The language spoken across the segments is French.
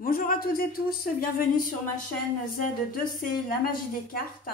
Bonjour à toutes et tous, bienvenue sur ma chaîne Z2C, la magie des cartes.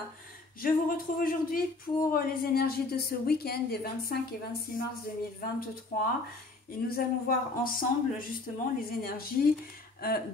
Je vous retrouve aujourd'hui pour les énergies de ce week-end des 25 et 26 mars 2023. Et nous allons voir ensemble justement les énergies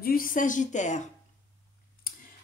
du Sagittaire.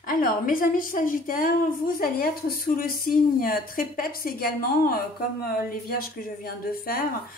Alors, mes amis Sagittaires, vous allez être sous le signe très peps également, comme les vierges que je viens de faire.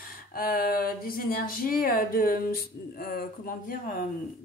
Des énergies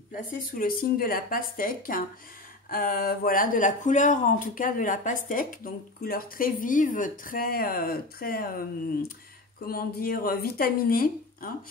placées sous le signe de la pastèque, voilà, de la couleur en tout cas de la pastèque, donc couleur très vive, vitaminée, hein.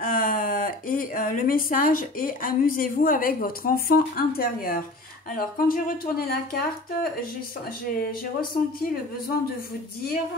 Le message est amusez-vous avec votre enfant intérieur. Alors quand j'ai retourné la carte, j'ai ressenti le besoin de vous dire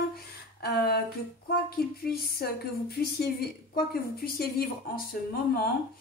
que quoi que vous puissiez vivre en ce moment,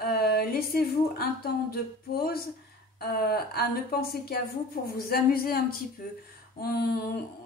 laissez-vous un temps de pause, à ne penser qu'à vous pour vous amuser un petit peu.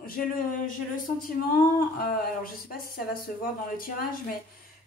J'ai le sentiment, alors je ne sais pas si ça va se voir dans le tirage, mais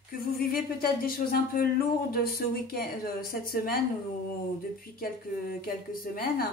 que vous vivez peut-être des choses un peu lourdes ce week-end, cette semaine ou depuis quelques semaines.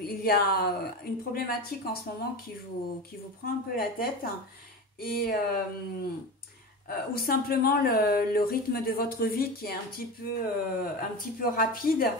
Il y a une problématique en ce moment qui vous prend un peu la tête et ou simplement le rythme de votre vie qui est un petit peu rapide.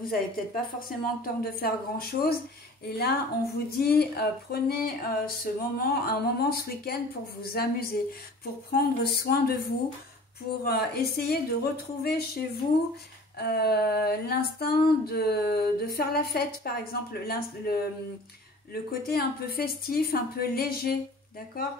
Vous n'avez peut-être pas forcément le temps de faire grand chose et là on vous dit prenez un moment ce week-end pour vous amuser, pour prendre soin de vous, pour essayer de retrouver chez vous l'instinct de faire la fête, par exemple, le côté un peu festif, un peu léger, d'accord.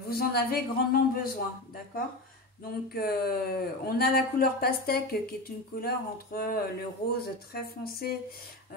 Vous en avez grandement besoin, d'accord. Donc on a la couleur pastèque qui est une couleur entre le rose très foncé,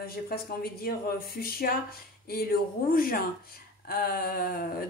j'ai presque envie de dire fuchsia, et le rouge. Là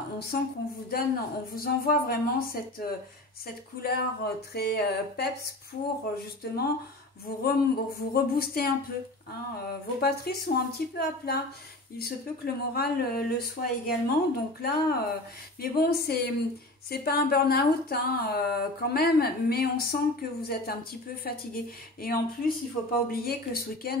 on sent qu'on vous envoie vraiment cette couleur très peps pour justement vous rebooster un peu, hein. Vos batteries sont un petit peu à plat, il se peut que le moral le soit également, donc là mais bon, c'est pas un burn-out, hein, quand même, mais on sent que vous êtes un petit peu fatigué. Et en plus, il ne faut pas oublier que ce week-end,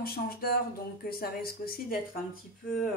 on change d'heure, donc ça risque aussi d'être un petit peu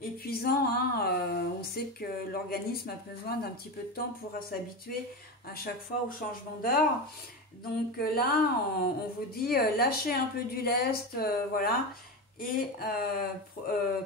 épuisant, hein. On sait que l'organisme a besoin d'un petit peu de temps pour s'habituer à chaque fois au changement d'heure. Donc là, on vous dit lâchez un peu du lest, voilà, et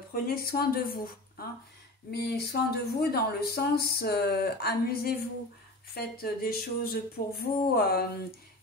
prenez soin de vous, hein. Mais soin de vous dans le sens amusez-vous, faites des choses pour vous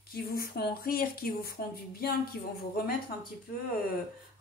qui vous feront rire, qui vous feront du bien, qui vont vous remettre un petit peu,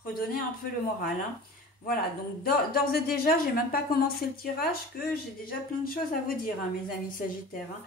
redonner un peu le moral, hein. Voilà, donc d'ores et déjà, j'ai même pas commencé le tirage que j'ai déjà plein de choses à vous dire, hein, mes amis Sagittaires, hein.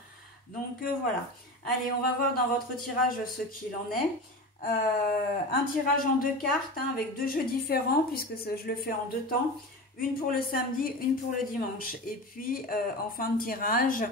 Donc voilà, allez, on va voir dans votre tirage ce qu'il en est. Un tirage en deux cartes, hein, avec deux jeux différents puisque je le fais en deux temps. Une pour le samedi, une pour le dimanche. Et puis, en fin de tirage,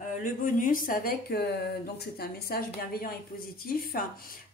le bonus avec, donc c'est un message bienveillant et positif,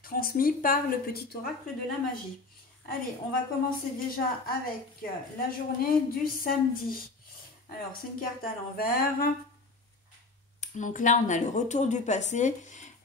transmis par le petit oracle de la magie. Allez, on va commencer déjà avec la journée du samedi. Alors, c'est une carte à l'envers. Donc là, on a le retour du passé.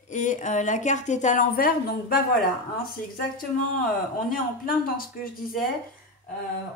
Et la carte est à l'envers. Donc, bah voilà, hein, c'est exactement, on est en plein dans ce que je disais.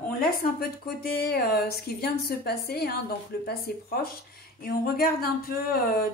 On laisse un peu de côté ce qui vient de se passer, hein, donc le passé proche, et on regarde un peu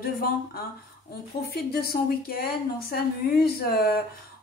devant, hein. On profite de son week-end, on s'amuse,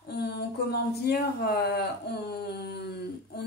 on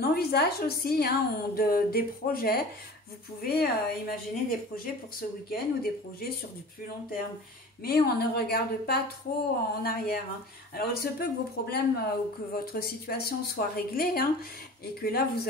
envisage aussi, hein, des projets. Vous pouvez imaginer des projets pour ce week-end ou des projets sur du plus long terme. Mais on ne regarde pas trop en arrière, hein. Alors il se peut que vos problèmes ou que votre situation soit réglée, hein, et que là vous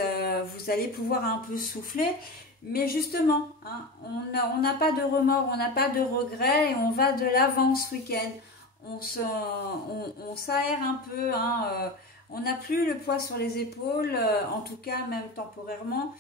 allez pouvoir un peu souffler. Mais justement, hein, on n'a pas de remords, on n'a pas de regrets et on va de l'avant ce week-end. On s'aère un peu, hein, on n'a plus le poids sur les épaules, en tout cas même temporairement,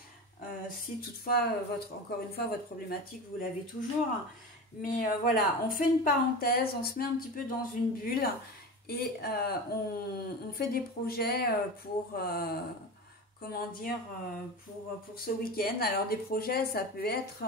si toutefois, encore une fois, votre problématique, vous l'avez toujours. Mais voilà, on fait une parenthèse, on se met un petit peu dans une bulle et on fait des projets pour comment dire, pour ce week-end. Alors des projets, ça peut être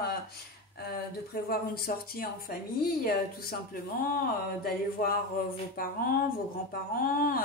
de prévoir une sortie en famille, tout simplement, d'aller voir vos parents, vos grands-parents.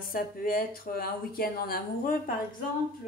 Ça peut être un week-end en amoureux, par exemple.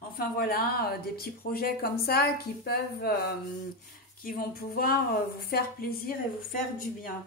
Enfin voilà, des petits projets comme ça qui vont pouvoir vous faire plaisir et vous faire du bien.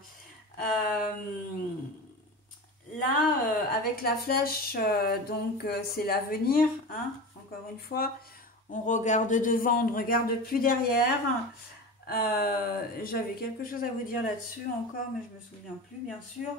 Là, avec la flèche, donc c'est l'avenir, hein, encore une fois. On regarde devant, on ne regarde plus derrière. J'avais quelque chose à vous dire là-dessus encore, mais je ne me souviens plus, bien sûr.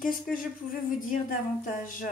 Qu'est-ce que je pouvais vous dire davantage?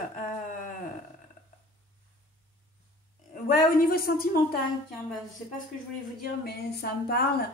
Ouais, au niveau sentimental, tiens, ben, c'est pas ce que je voulais vous dire, mais ça me parle.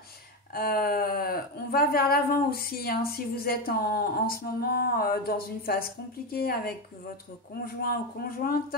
On va vers l'avant aussi, hein, si vous êtes en ce moment dans une phase compliquée avec votre conjoint ou conjointe,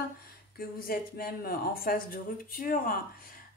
que vous êtes même en phase de rupture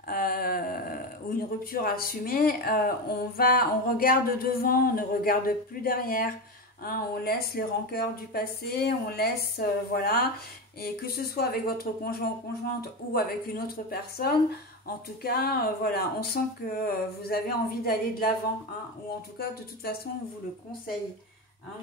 ou une rupture assumée, on regarde devant, on ne regarde plus derrière. Hein, on laisse les rancœurs du passé, on laisse, voilà, et que ce soit avec votre conjoint ou conjointe ou avec une autre personne, en tout cas, voilà, on sent que vous avez envie d'aller de l'avant, hein, ou en tout cas, de toute façon, on vous le conseille, hein,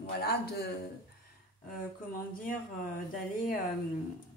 voilà, comment dire, d'aller,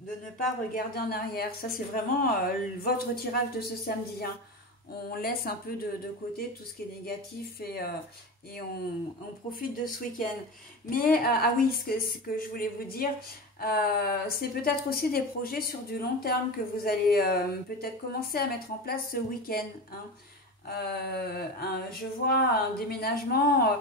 de ne pas regarder en arrière. Ça, c'est vraiment votre tirage de ce samedi, hein. On laisse un peu de côté tout ce qui est négatif et on profite de ce week-end. Mais, ah oui, ce que je voulais vous dire, c'est peut-être aussi des projets sur du long terme que vous allez peut-être commencer à mettre en place ce week-end, hein. Je vois un déménagement,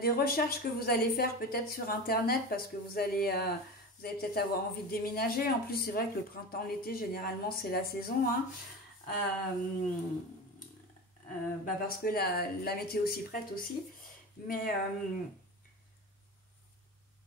des recherches que vous allez faire peut-être sur Internet parce que vous allez peut-être avoir envie de déménager. En plus, c'est vrai que le printemps, l'été, généralement, c'est la saison, hein. Parce que la météo s'y prête aussi. Mais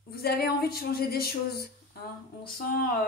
vous avez envie de changer des choses, hein. On sent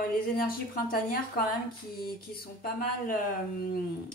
les énergies printanières quand même qui sont pas mal,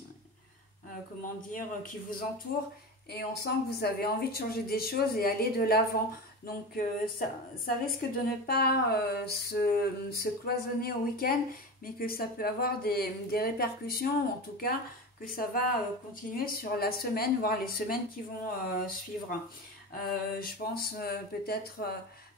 comment dire, qui vous entourent. Et on sent que vous avez envie de changer des choses et aller de l'avant. Donc ça risque de ne pas se cloisonner au week-end, mais que ça peut avoir des répercussions, ou en tout cas que ça va continuer sur la semaine, voire les semaines qui vont suivre. Je pense peut-être,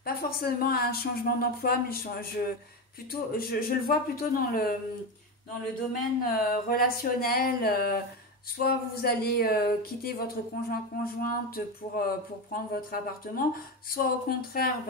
pas forcément à un changement d'emploi, mais je le vois plutôt dans le domaine relationnel. Soit vous allez quitter votre conjoint-conjointe pour prendre votre appartement, soit au contraire,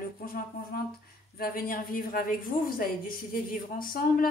le conjoint-conjointe va venir vivre avec vous, vous allez décider de vivre ensemble.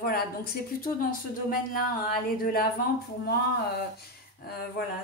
Voilà, donc c'est plutôt dans ce domaine-là, hein, aller de l'avant pour moi. Voilà,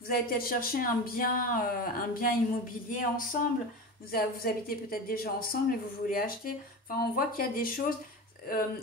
vous allez peut-être chercher un bien immobilier ensemble. Vous habitez peut-être déjà ensemble et vous voulez acheter. Enfin, on voit qu'il y a des choses.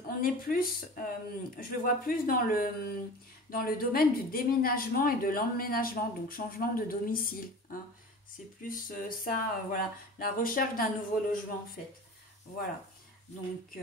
On est plus, je le vois plus dans le domaine du déménagement et de l'emménagement, donc changement de domicile, hein. C'est plus ça, voilà, la recherche d'un nouveau logement en fait. Voilà, donc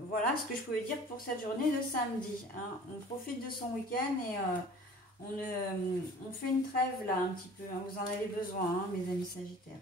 voilà ce que je pouvais dire pour cette journée de samedi, hein. On profite de son week-end et on fait une trêve là un petit peu, hein. Vous en avez besoin, hein, mes amis sagittaires.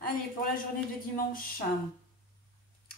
Allez, pour la journée de dimanche,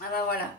ah voilà,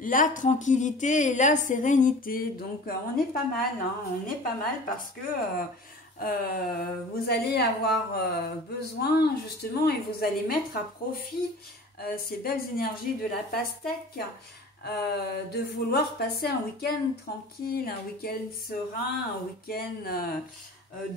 la tranquillité et la sérénité. Donc on est pas mal, hein, on est pas mal parce que vous allez avoir besoin justement et vous allez mettre à profit ces belles énergies de la pastèque, de vouloir passer un week-end tranquille, un week-end serein, un week-end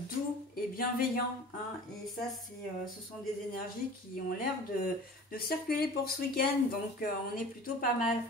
doux et bienveillant, hein. Et ça, ce sont des énergies qui ont l'air de circuler pour ce week-end, donc on est plutôt pas mal.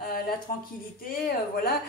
La tranquillité, voilà.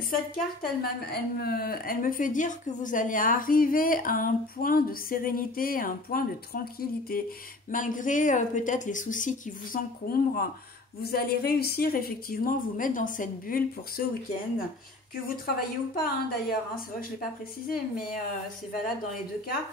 Cette carte, elle me fait dire que vous allez arriver à un point de sérénité, à un point de tranquillité. Malgré peut-être les soucis qui vous encombrent, vous allez réussir effectivement à vous mettre dans cette bulle pour ce week-end. Que vous travaillez ou pas, hein, d'ailleurs, hein, c'est vrai que je ne l'ai pas précisé, mais c'est valable dans les deux cas.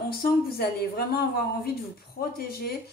On sent que vous allez vraiment avoir envie de vous protéger.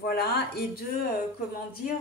Voilà, et comment dire,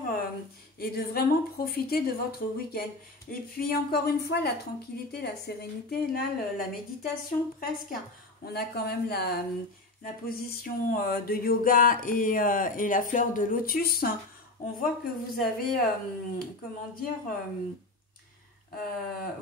et de vraiment profiter de votre week-end. Et puis encore une fois, la tranquillité, la sérénité, là, la méditation presque. On a quand même la position de yoga et la fleur de lotus. on voit que vous avez, comment dire,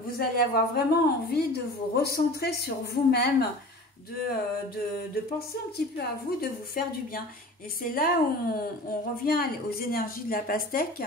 vous allez avoir vraiment envie de vous recentrer sur vous-même, de penser un petit peu à vous, de vous faire du bien. Et c'est là où on revient aux énergies de la pastèque.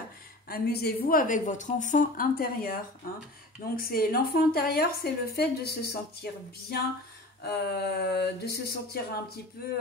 Amusez-vous avec votre enfant intérieur. Hein. Donc l'enfant intérieur, c'est le fait de se sentir bien, de se sentir un petit peu...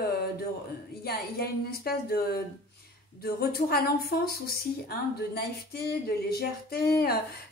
il y a une espèce de retour à l'enfance aussi, hein, de naïveté, de légèreté,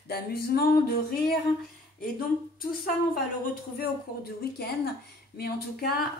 d'amusement, de rire. Et donc tout ça, on va le retrouver au cours du week-end. Mais en tout cas,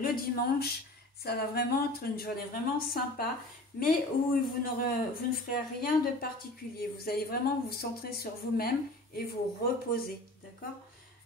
le dimanche, ça va vraiment être une journée vraiment sympa, mais où vous ne ferez rien de particulier. Vous allez vraiment vous centrer sur vous-même et vous reposer, d'accord?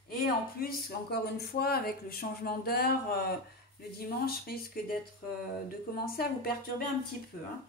Et en plus, encore une fois, avec le changement d'heure, le dimanche risque de commencer à vous perturber un petit peu, hein.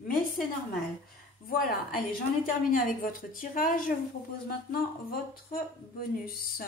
Mais c'est normal. Voilà, allez, j'en ai terminé avec votre tirage. Je vous propose maintenant votre bonus.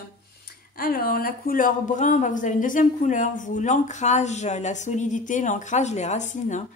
Alors, la couleur brun, bah, vous avez une deuxième couleur, vous, l'ancrage, la solidité, l'ancrage, les racines.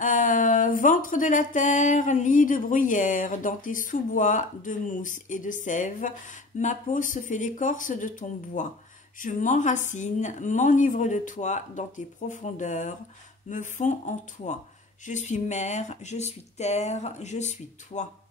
Hein. Ventre de la terre, lit de bruyère, dans tes sous-bois de mousse et de sève, ma peau se fait l'écorce de ton bois. Je m'enracine, m'enivre de toi, dans tes profondeurs, me fond en toi. Je suis mer, je suis terre, je suis toi.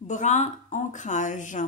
Brun, ancrage.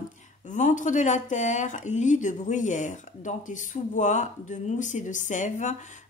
Ventre de la terre, lit de bruyère, dans tes sous-bois de mousse et de sève,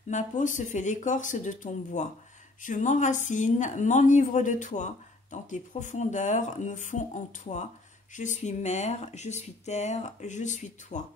ma peau se fait l'écorce de ton bois. Je m'enracine, m'enivre de toi, dans tes profondeurs, me fond en toi. Je suis mer, je suis terre, je suis toi.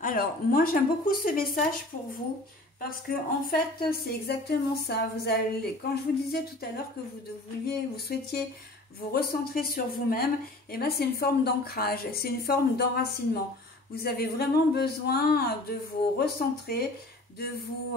Alors, moi j'aime beaucoup ce message pour vous, parce que en fait, c'est exactement ça. Vous allez, quand je vous disais tout à l'heure que vous souhaitiez vous recentrer sur vous-même, et ben c'est une forme d'ancrage, c'est une forme d'enracinement. Vous avez vraiment besoin de vous recentrer, de vous,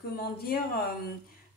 comment dire,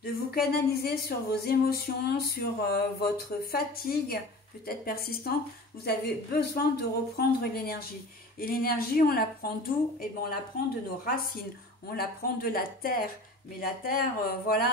de vous canaliser sur vos émotions, sur votre fatigue, peut-être persistante. Vous avez besoin de reprendre l'énergie. Et l'énergie, on la prend d'où? Eh bien, on la prend de nos racines, on la prend de la terre. Mais la terre, voilà,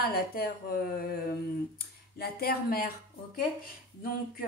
la terre-mère, ok? Donc,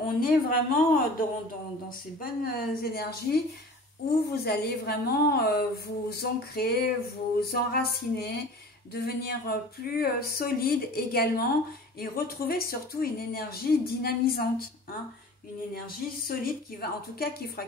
on est vraiment dans ces bonnes énergies où vous allez vraiment vous ancrer, vous enraciner, devenir plus solide également et retrouver surtout une énergie dynamisante, hein? Une énergie solide qui va, en tout cas, qui fera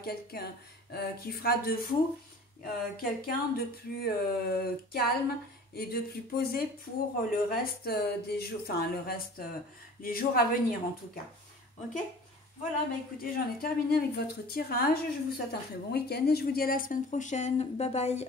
qui fera de vous quelqu'un de plus calme et de plus posé pour le reste des jours, enfin les jours à venir en tout cas. Ok? Voilà, bah écoutez, j'en ai terminé avec votre tirage. Je vous souhaite un très bon week-end et je vous dis à la semaine prochaine. Bye bye!